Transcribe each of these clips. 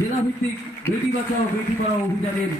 জেলা ভিত্তিক বেটি বাঁচাও বেটি পড়াও অভিযানের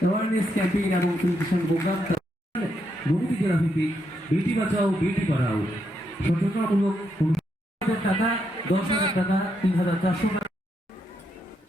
অ্যাওয়ারনেস ক্যাম্পেইন এবং সেলিব্রেশন প্রোগ্রাম গোমতী জেলা ভিত্তিক বেটি বাঁচাও বেটি পড়াও সচেতনামূলক টাকা 10,000 টাকা 3,400 টাকা।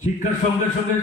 শিক্ষার সঙ্গে সঙ্গে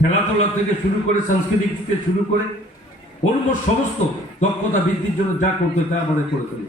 খেলাধুলা থেকে শুরু করে সাংস্কৃতিক থেকে শুরু করে অলমোস্ট সমস্ত দক্ষতা বৃদ্ধির জন্য যা করতে তা আমাদের করে ফেলি।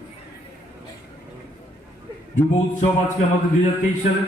যুব উৎসব আজকে আমাদের 2023 সালে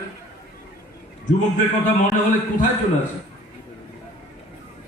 যুবকদের কথা মনে হলে কোথায় চলে আসে?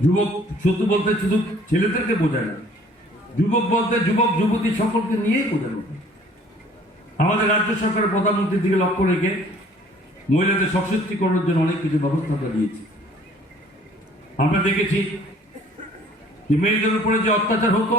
যুবক শুধু বলতে শুধু ছেলেদেরকে বোঝায় না, যুবক বলতে যুবক যুবতী সকলকে নিয়েই বোঝানো। আমাদের রাজ্য সরকারের প্রধানমন্ত্রীর দিকে লক্ষ্য রেখে মহিলাদের সশক্তিকরণের জন্য অনেক কিছু ব্যবস্থা নিয়েছে। আমরা দেখেছি যে মেয়েদের উপরে যে অত্যাচার হতো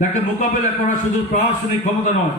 তাকে মোকাবেলা করা শুধু প্রশাসনিক ক্ষমতা নয়,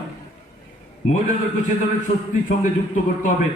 মহিলাদেরকে সে ধরনের শক্তির সঙ্গে যুক্ত করতে হবে।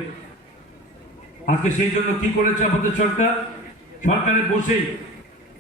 আজকে সেই জন্য কি করেছে আমাদের সরকার? সরকারে বসেই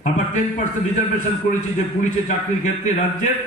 আমরা 10% রিজার্ভেশন করেছি যে পুলিশের চাকরির ক্ষেত্রে রাজ্যের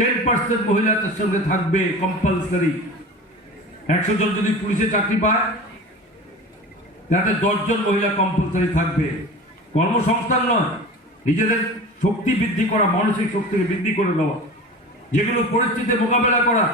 10% মহিলাদের সঙ্গে থাকবে কম্পালসারি। 100 জন যদি পুলিশে চাকরি পায় তাতে 10 জন মহিলা কম্পালসারি থাকবে। কর্মসংস্থান নয়, নিজেদের শক্তি বৃদ্ধি করা, মানসিক শক্তিকে বৃদ্ধি করে দেওয়া, যেগুলো পরিস্থিতি মোকাবেলা করা,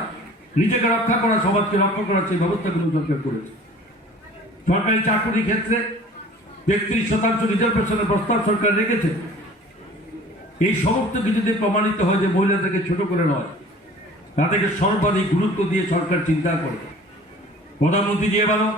নিজেকে রক্ষা করা, সমাজকে রক্ষা করা, সেই ব্যবস্থাগুলো সরকার করেছে। সরকারি চাকরির ক্ষেত্রে 33% রিজার্ভেশনের প্রস্তাব সরকার রেখেছে। এই সমস্ত কিছু দিয়ে প্রমাণিত হয় যে মহিলাদেরকে ছোট করে নয়, তাদেরকে সর্বাধিক গুরুত্ব দিয়ে সরকার চিন্তা করে। প্রধানমন্ত্রী যে এবারও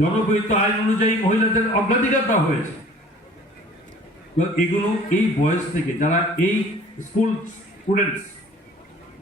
জনগৃহীত আইন অনুযায়ী মহিলাদের অগ্রাধিকার দেওয়া হয়েছে। এগুলো এই বয়স থেকে যারা এই স্কুল স্টুডেন্টস,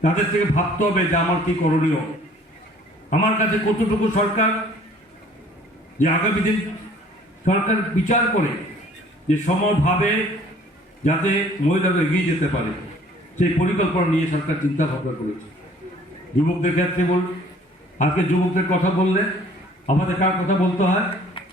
তাদের থেকে ভাবতে হবে যে আমার কি করণীয়, আমার কাছে কতটুকু সরকার, যে আগামী দিন সরকার বিচার করে যে সমভাবে যাতে মহিলারা এগিয়ে যেতে পারে, সেই পরিকল্পনা নিয়ে সরকার চিন্তা ভাবনা করেছে। যুবকদের ক্ষেত্রে আজকে যুবকদের কথা বললে আমাদের কার কথা বলতে হয়?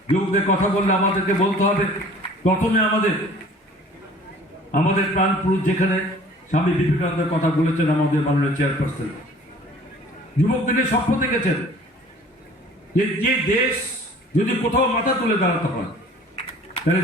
যুবকদের কথা বললে আমাদেরকে বলতে হবে প্রথমে আমাদের প্রাণ পুরুষ, যেখানে স্বামী বিবেকানন্দের কথা বলেছেন আমাদের মাননীয় চেয়ারপারসন, যুবকদের স্বপ্ন দেখেছেন যে দেশ যদি কোথাও মাথা তুলে দাঁড়াতে হয় তাহলে